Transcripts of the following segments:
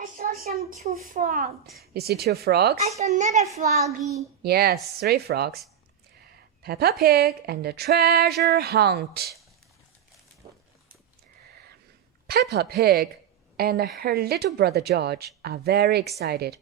I saw two frogs. You see 2 frogs? I saw another froggy. Yes, 3 frogs. Peppa Pig and the treasure hunt. Peppa Pig and her little brother George are very excited.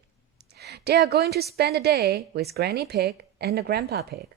They are going to spend the day with Granny Pig and Grandpa Pig.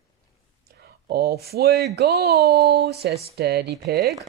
Off we go, says Daddy Pig.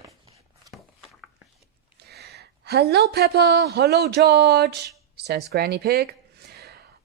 Hello, Peppa. Hello, George, says Granny Pig.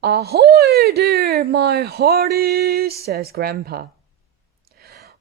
Ahoy, dear, my hearty, says Grandpa.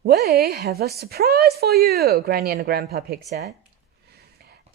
We have a surprise for you, Granny and Grandpa Pig said.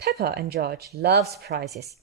Peppa and George love surprises.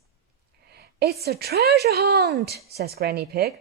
It's a treasure hunt, says Granny Pig.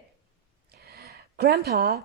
Grandpa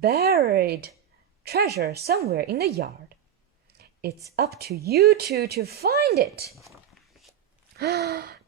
buried treasure somewhere in the yard. It's up to you two to find it.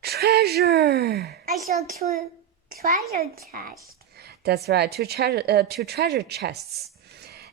Treasure! I saw 2 treasure chests. That's right, 2 treasure chests.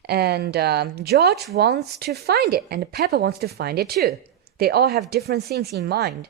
And George wants to find it, and Peppa wants to find it too. They all have different things in mind.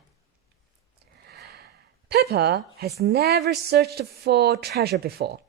Peppa has never searched for treasure before.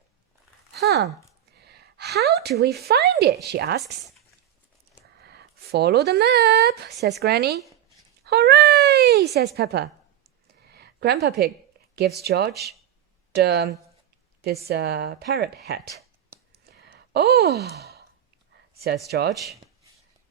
How do we find it? She asks. Follow the map, says Granny. Hooray, says Peppa. Grandpa Pig gives George this parrot hat. Oh, says George.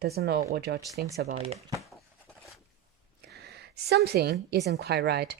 Doesn't know what George thinks about it. Something isn't quite right.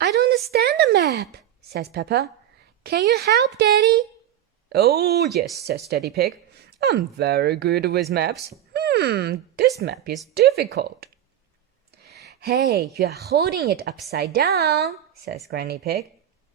I don't understand the map, says Peppa. Can you help, Daddy? Oh, yes, says Daddy Pig. I'm very good with maps. This map is difficult. Hey, you're holding it upside down, says Granny Pig.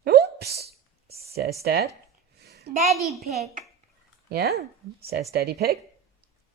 Oops, says Dad. Daddy Pig. Yeah, says Daddy Pig.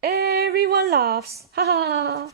Everyone laughs. Ha ha.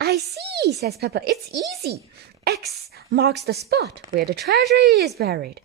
I see, says Peppa. It's easy. X marks the spot where the treasure is buried.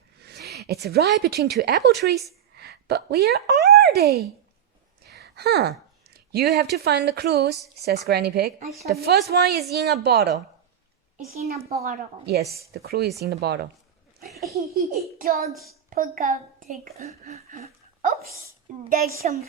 It's right between 2 apple trees. But where are they? You have to find the clues, says Granny Pig. The first one is in a bottle. It's in a bottle. Yes, the clue is in the bottle. George took out. Oops, there's some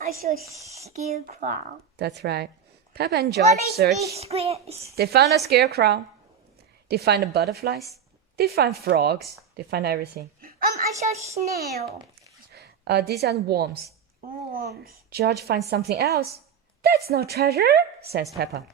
I saw a scarecrow. That's right. Peppa and George searched. They found a scarecrow. They find the butterflies. They find frogs. They find everything. I saw snail. These are worms. Worms. George finds something else. That's not treasure, says Peppa.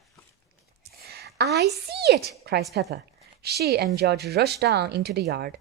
I see it, cries Peppa. She and George rush down into the yard.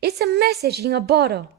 It's a message in a bottle.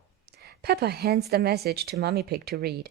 Peppa hands the message to Mummy Pig to read.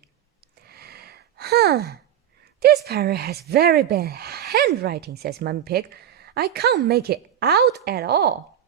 This parrot has very bad handwriting, says Mummy Pig. I can't make it out at all.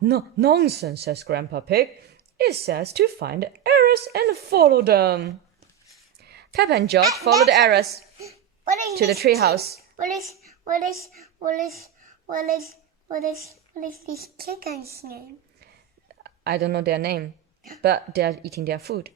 No, nonsense, says Grandpa Pig. It says to find the errors and follow them. Peppa and George follow the errors to the treehouse. What is this chicken's name? I don't know their name, but they are eating their food.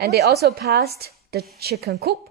And they also passed the chicken coop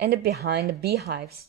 and behind the beehives.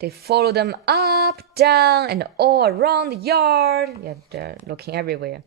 They follow them up, down, and all around the yard. Yeah, they're looking everywhere.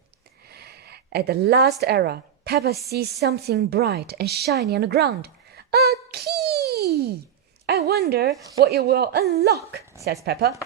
At the last error, Peppa sees something bright and shiny on the ground. A key! I wonder what it will unlock, says Peppa.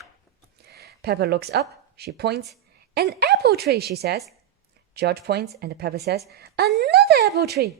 Peppa looks up. She points. An apple tree, she says. George points, and Peppa says, another apple tree.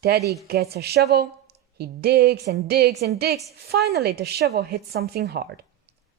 Daddy gets a shovel. He digs and digs and digs. Finally, the shovel hits something hard.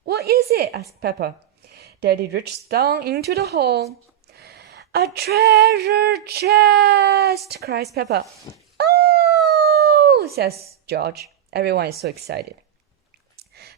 What is it? Asks Peppa. Daddy reaches down into the hole. A treasure chest, cries Peppa. Oh, says George. Everyone is so excited.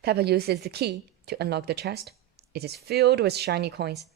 Peppa uses the key to unlock the chest. It is filled with shiny coins.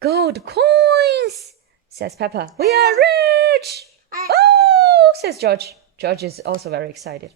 Gold coins, says Peppa. We are rich. Oh, says George. George is also very excited.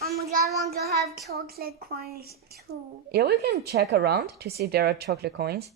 I want to have chocolate coins too. Yeah, we can check around to see if there are chocolate coins.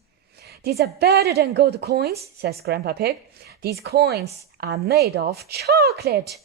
These are better than gold coins, says Grandpa Pig. These coins are made of chocolate.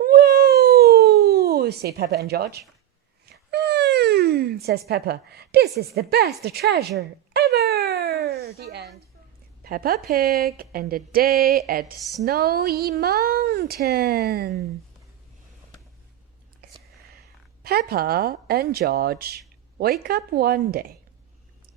Woo, say Peppa and George. says Peppa. This is the best treasure ever! The end. Peppa Pig and the day at Snowy Mountain. Peppa and George wake up one day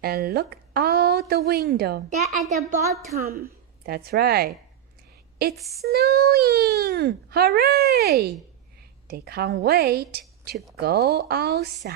and look out the window. They're at the bottom. That's right. It's snowing! Hooray! They can't wait to go outside.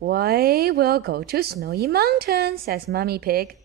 We will go to Snowy Mountain, says Mummy Pig.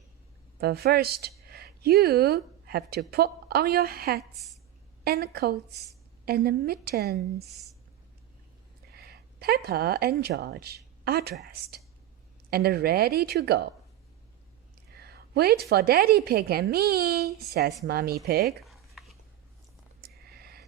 But first, you have to put on your hats and coats and mittens. Peppa and George are dressed and ready to go. Wait for Daddy Pig and me, says Mummy Pig.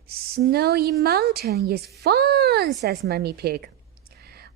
Snowy Mountain is fun, says Mummy Pig.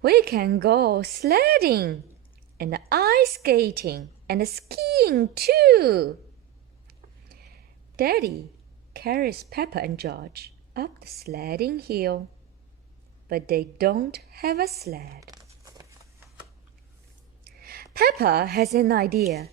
We can go sledding and ice skating and skiing too. Daddy carries Peppa and George up the sledding hill, but they don't have a sled. Peppa has an idea.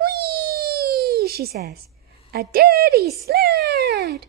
Whee! She says, a daddy sled!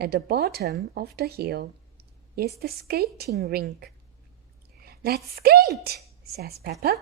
At the bottom of the hill is the skating rink. Let's skate, says Peppa.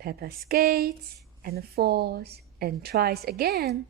Peppa skates and falls and tries again.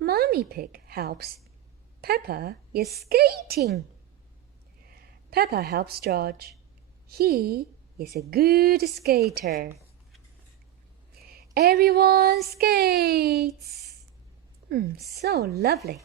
Mummy Pig helps. Peppa is skating. Peppa helps George. He is a good skater. Everyone skates. So lovely.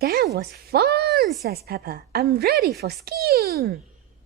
That was fun, says Peppa. I'm ready for skiing.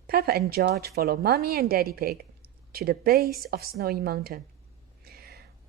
Peppa and George follow Mummy and Daddy Pig to the base of Snowy Mountain.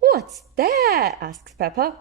What's that? Asks Peppa.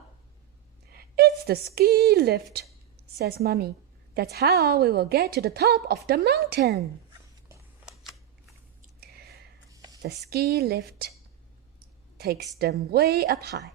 It's the ski lift, says Mummy. That's how we will get to the top of the mountain. The ski lift takes them way up high.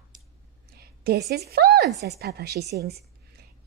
This is fun, says Peppa. She sings.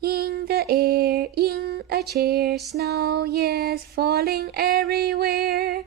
In the air, in a chair, snow is falling everywhere.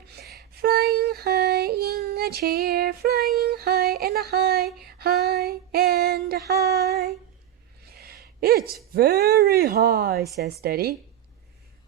Flying high in a chair, flying high and high, high and high. It's very high, says Daddy.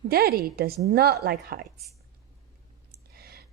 Daddy does not like heights.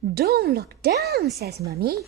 Don't look down, says Mummy.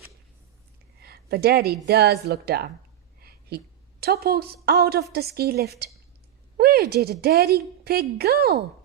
But Daddy does look down. He topples out of the ski lift. Where did Daddy Pig go?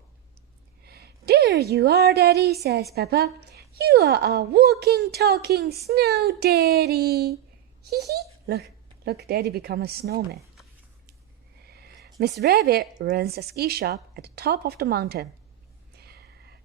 There you are, Daddy, says Peppa. You are a walking, talking snow daddy. Hee hee. Look, Daddy become a snowman. Miss Rabbit runs a ski shop at the top of the mountain.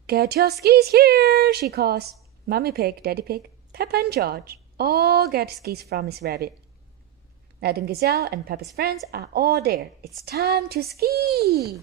Get your skis here, she calls. Mummy Pig, Daddy Pig, Peppa and George all get skis from Miss Rabbit. Madame Gazelle and Peppa's friends are all there. It's time to ski.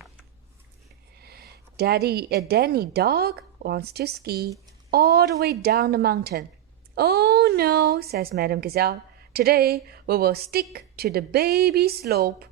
Danny Dog wants to ski all the way down the mountain. Oh no, says Madame Gazelle. Today we will stick to the baby slope.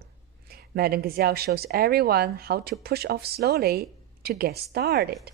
Madame Gazelle shows everyone how to push off slowly to get started.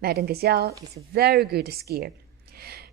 Madame Gazelle is a very good skier.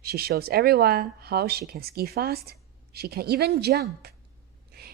She shows everyone how she can ski fast. She can even jump.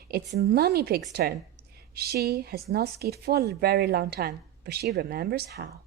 It's Mummy Pig's turn. She has not skied for a very long time, but she remembers how.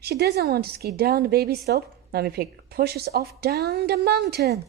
She doesn't want to ski down the baby slope. Mummy Pig pushes off down the mountain.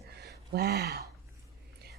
Wow.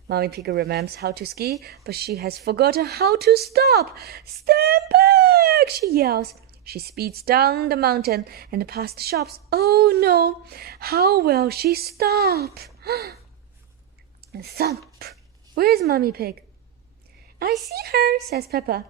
Mummy Pig remembers how to ski, but she has forgotten how to stop. Stand back, she yells. She speeds down the mountain and past the shops. Oh no, how will she stop? And thump! Where's Mummy Pig? I see her, says Peppa.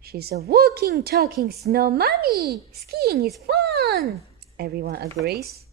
She's a walking, talking snow mummy. Skiing is fun. Everyone agrees.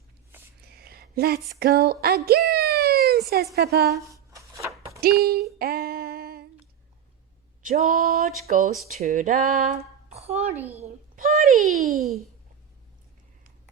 Let's go again, says Peppa. The end. George goes to the Party.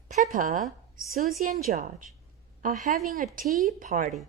Peppa, Susie and George are having a tea party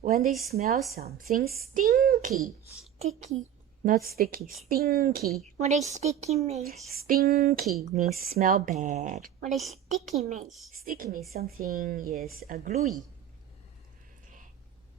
when they smell something stinky. Sticky. Not sticky, stinky. What does sticky mean? Stinky means smell bad. What does sticky mean? Sticky means something is gluey.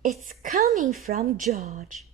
It's coming from George.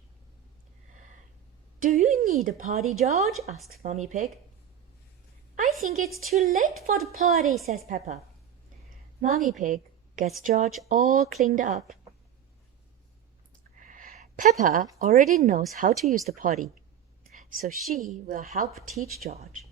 Do you need a potty, George? Asks Mommy Pig. I think it's too late for the potty, says Peppa. Mommy Pig gets George all cleaned up. Peppa already knows how to use the potty, so she will help teach George.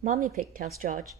Mommy Pig tells George,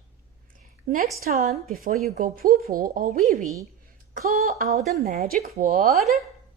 next time before you go poo-poo or wee-wee, call out the magic word.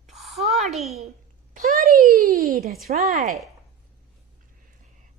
Potty. Potty! That's right.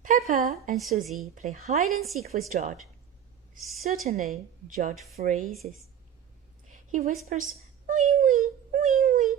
Peppa and Susie play hide and seek with George. Suddenly, George freezes. He whispers, wee wee, wee wee.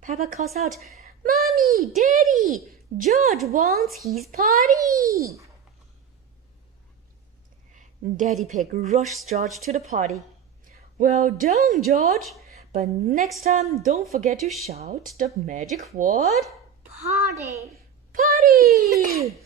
Peppa calls out, Mommy, Daddy, George wants his potty. Daddy Pig rushes George to the potty. Well done, George, but next time don't forget to shout the magic word. Potty. Potty!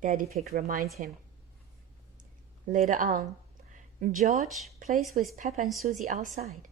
Daddy Pig reminds him. Later on, George plays with Peppa and Susie outside.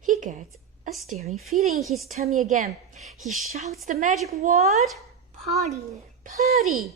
He gets a stirring feeling in his tummy again. He shouts the magic word. Potty. Potty!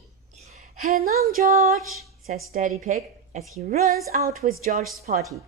Hang on, George, says Daddy Pig as he runs out with George's potty.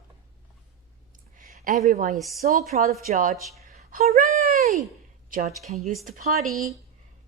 Everyone is so proud of George. Hooray! George can use the potty.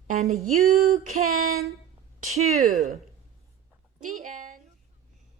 And you can too. The end.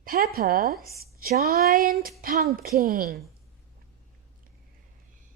Peppa's giant pumpkin.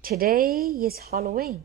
Today is Halloween.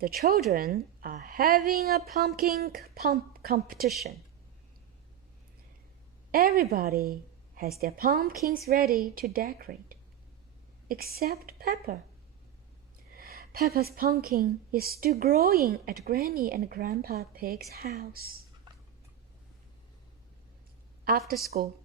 The children are having a pumpkin competition. Everybody has their pumpkins ready to decorate, except Peppa. Peppa's pumpkin is still growing at Granny and Grandpa Pig's house. After school,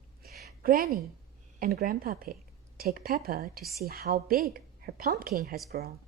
Granny and Grandpa Pig take Peppa to see how big her pumpkin has grown.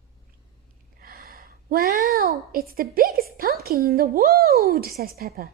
Wow, it's the biggest pumpkin in the world, says Peppa.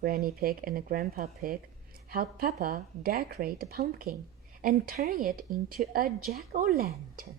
Granny Pig and Grandpa Pig help Peppa decorate the pumpkin and turn it into a jack-o'-lantern.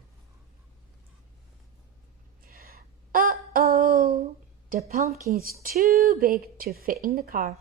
Uh-oh, the pumpkin is too big to fit in the car.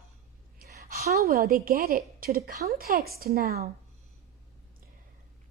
How will they get it to the context now?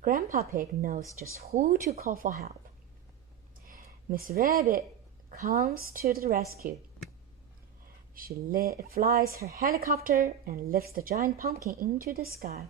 Grandpa Pig knows just who to call for help. Miss Rabbit comes to the rescue. She flies her helicopter and lifts the giant pumpkin into the sky.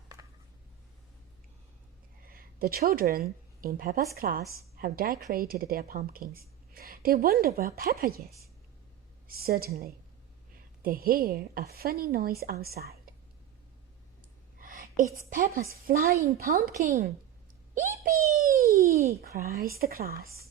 The children in Peppa's class have decorated their pumpkins. They wonder where Peppa is. Suddenly, they hear a funny noise outside. It's Peppa's flying pumpkin! Yippee! Cries the class.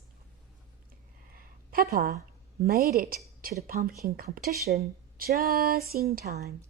Peppa made it to the pumpkin competition just in time.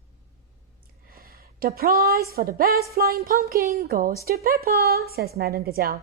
The prize for the best flying pumpkin goes to Peppa, says Madame Gazelle.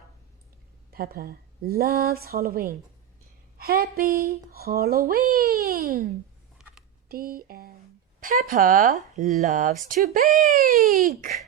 Peppa loves Halloween. Happy Halloween! The end. Peppa loves to bake.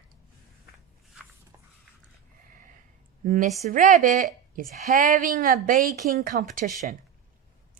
Miss Rabbit is having a baking competition,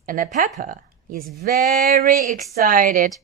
and Peppa is very excited.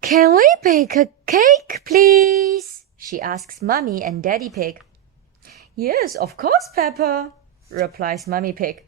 Can we bake a cake, please? She asks Mummy and Daddy Pig. Yes, of course, Peppa, replies Mummy Pig.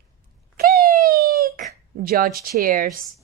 Cake! George cheers.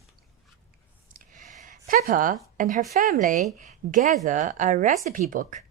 Peppa and her family gather a recipe book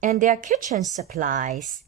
and their kitchen supplies.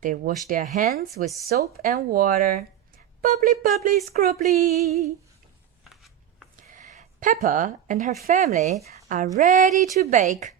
They wash their hands with soap and water. Bubbly, bubbly, scrubbly. Peppa and her family are ready to bake.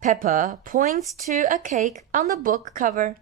Peppa points to a cake on the book cover.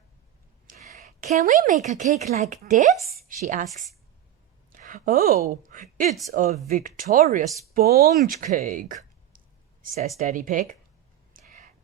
Can we make a cake like this? She asks. Oh, it's a Victoria sponge cake, says Daddy Pig.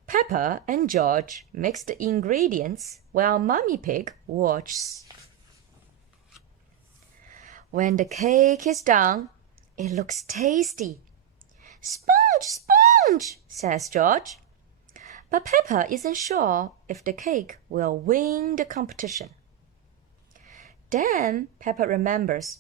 Peppa and George mix the ingredients while Mummy Pig watches. When the cake is done, it looks tasty. Sponge, sponge, says George. But Peppa isn't sure if the cake will win the competition. Then Peppa remembers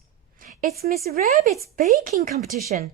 it's Miss Rabbit's baking competition.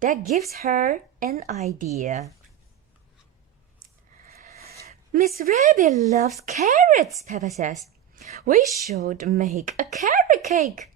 That gives her an idea. Miss Rabbit loves carrots, Peppa says. We should make a carrot cake.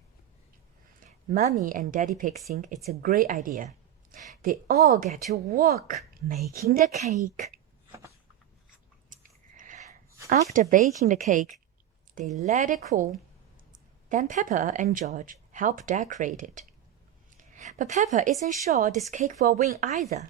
Mummy and Daddy Pig think it's a great idea. They all get to work making the cake. After baking the cake, they let it cool. Then Peppa and George help decorate it. But Peppa isn't sure this cake will win either.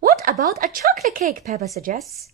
What about a chocolate cake? Peppa suggests.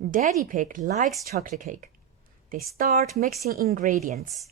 Daddy Pig likes chocolate cake. They start mixing ingredients.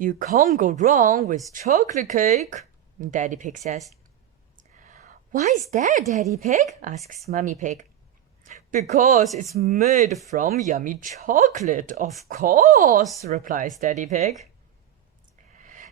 You can't go wrong with chocolate cake, Daddy Pig says. Why is that, Daddy Pig? Asks Mummy Pig. Because it's made from yummy chocolate, of course, replies Daddy Pig.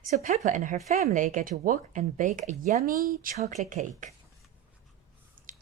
So Peppa and her family get to work and bake a yummy chocolate cake.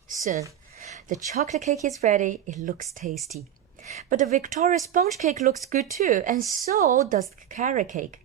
Soon, the chocolate cake is ready. It looks tasty. But the Victoria sponge cake looks good too, and so does the carrot cake.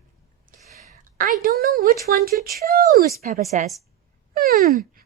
I don't know which one to choose, Peppa says.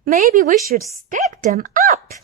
Maybe we should stack them up.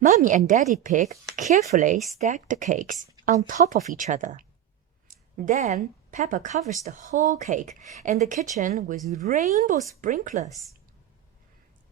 Mummy and Daddy Pig carefully stack the cakes on top of each other. Then Peppa covers the whole cake and the kitchen with rainbow sprinklers.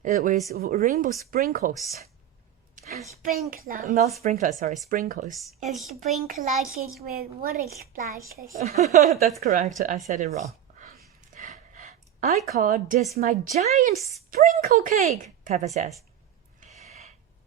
With rainbow sprinkles. Sprinkler. Not sprinklers, sorry, sprinkles. Sprinklers is with water splashes. That's correct. I said it wrong. I call this my giant sprinkle cake, Peppa says.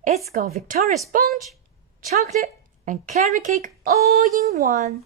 It's got Victoria sponge, chocolate, and carrot cake all in one.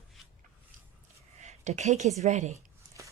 The cake is ready.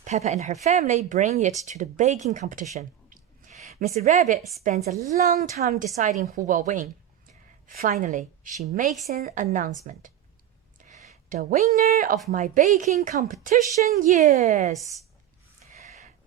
Peppa and her family bring it to the baking competition. Miss Rabbit spends a long time deciding who will win. Finally, she makes an announcement. The winner of my baking competition is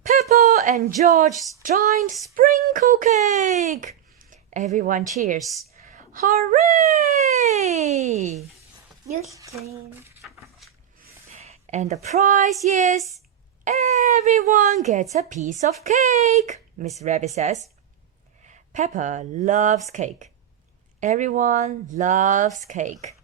Peppa and George's giant sprinkle cake. Everyone cheers. Hooray! You scream. And the prize is everyone gets a piece of cake, Miss Rabbit says. Peppa loves cake. Everyone loves cake.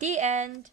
The end.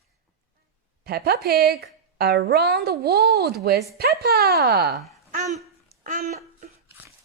Peppa Pig around the world with Peppa.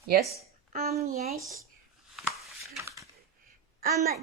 Yes? Yes.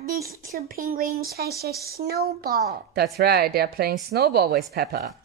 These two penguins has a snowball. That's right, they're playing snowball with Peppa.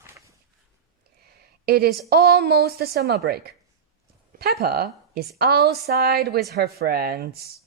It is almost the summer break. Peppa is outside with her friends.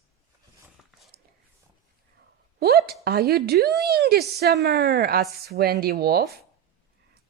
What are you doing this summer? Asks Wendy Wolf.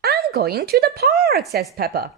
I'm going to the park, says Peppa.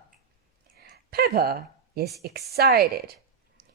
Peppa is excited.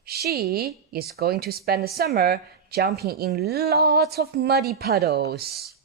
She is going to spend the summer jumping in lots of muddy puddles.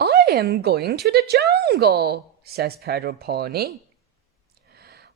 I am going to the jungle, says Pedro Pony.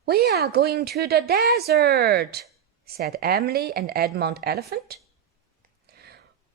We are going to the desert, said Emily and Edmund Elephant.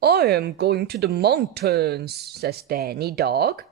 I am going to the mountains, says Danny Dog.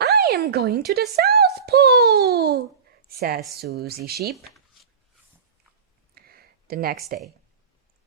I am going to the South Pole, says Susie Sheep. The next day,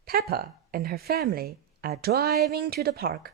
Peppa and her family are driving to the park.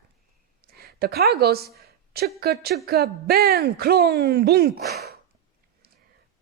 The car goes chugga chugga bang clong boonk.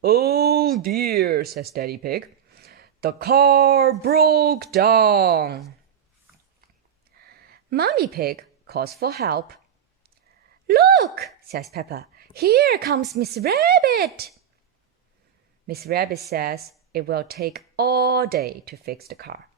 Oh dear, says Daddy Pig. The car broke down. Mummy Pig calls for help. Look, says Peppa. Here comes Miss Rabbit. Miss Rabbit says it will take all day to fix the car.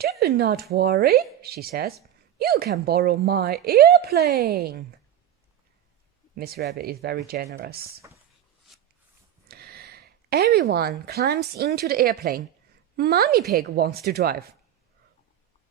Do not worry, she says. You can borrow my airplane. Miss Rabbit is very generous. Everyone climbs into the airplane. Mummy Pig wants to drive.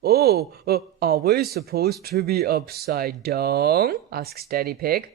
Oh, are we supposed to be upside down? Asks Daddy Pig.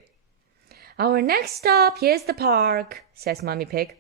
Our next stop is the park, says Mommy Pig.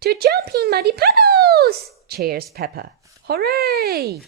To jump in muddy puddles, cheers Peppa. Hooray!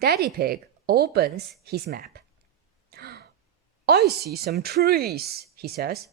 Daddy Pig opens his map. I see some trees, he says.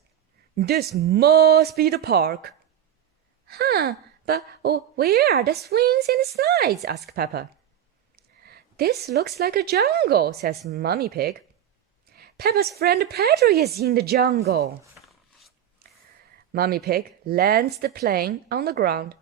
This must be the park. Huh, but where are the swings and the slides? Asks Peppa. This looks like a jungle, says Mommy Pig. Peppa's friend Pedro is in the jungle. Mommy Pig lands the plane on the ground.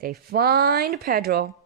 They find Pedro.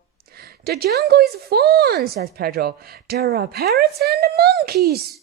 The jungle is fun, says Pedro. There are parrots and monkeys.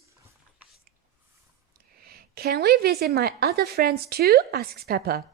Can we visit my other friends too? Asks Peppa.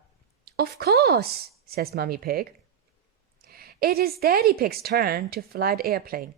Of course, says Mommy Pig. It is Daddy Pig's turn to fly the airplane.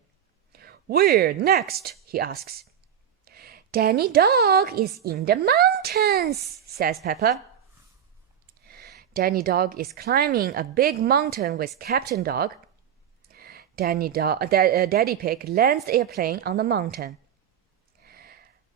Where next? He asks. Danny Dog is in the mountains, says Peppa. Danny Dog is climbing a big mountain with Captain Dog. Daddy Pig lands the airplane on the mountain.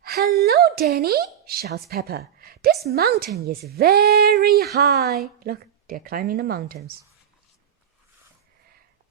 Hello, Danny, shouts Peppa. This mountain is very high. Look, they're climbing the mountains.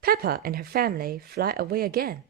Peppa and her family fly away again.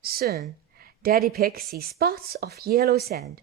Soon, Daddy Pig sees spots of yellow sand.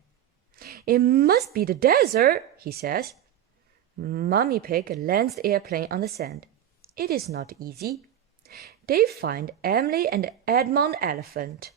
It must be the desert, he says. Mommy Pig lands the airplane on the sand. It is not easy. They find Emily and Edmund Elephant.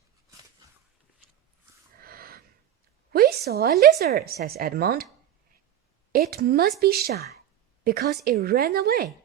We saw a lizard, says Edmund. It must be shy because it ran away.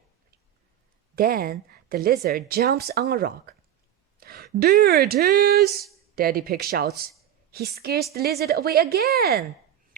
Then the lizard jumps on a rock. There it is, Daddy Pig shouts. He scares the lizard away again.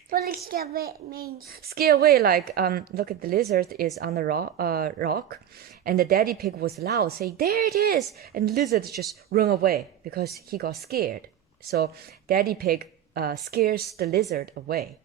What does scare away mean? Scare away, like, look at the lizard is on the rock, and the Daddy Pig was loud, saying, there it is, and the lizard just run away because he got scared. So Daddy Pig scares the lizard away.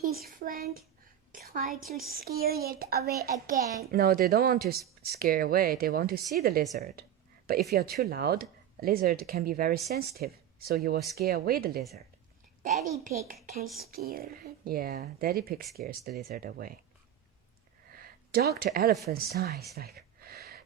His friend tried to scare it away again. No, they don't want to scare away. They want to see the lizard. But if you're too loud, a lizard can be very sensitive, so you will scare away the lizard. Daddy Pig can scare it. Yeah, Daddy Pig scares the lizard away. Dr. Elephant sighs like,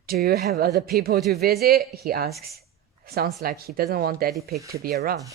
do you have other people to visit? He asks. Sounds like he doesn't want Daddy Pig to be around.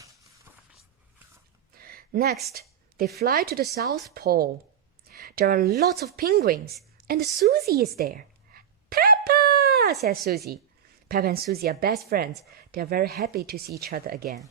Next, they fly to the South Pole. There are lots of penguins, and Susie is there. Peppa, says Susie. Peppa and Susie are best friends. They are very happy to see each other again.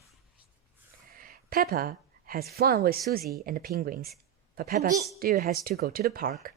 Peppa has fun with Susie and the penguins, but Peppa still has to go to the park.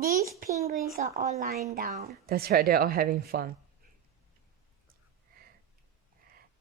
These penguins are all lying down. That's right, they're all having fun.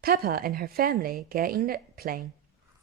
Peppa and her family get in the plane.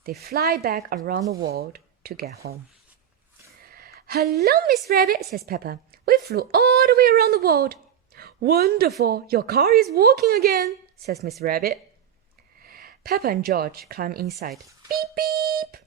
They fly back around the world to get home. Hello, Miss Rabbit, says Peppa. We flew all the way around the world. Wonderful, your car is working again, says Miss Rabbit. Peppa and George climb inside. Beep, beep.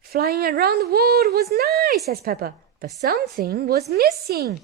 Flying around the world was nice, says Peppa, but something was missing.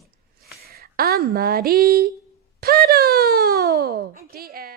A muddy puddle. The end.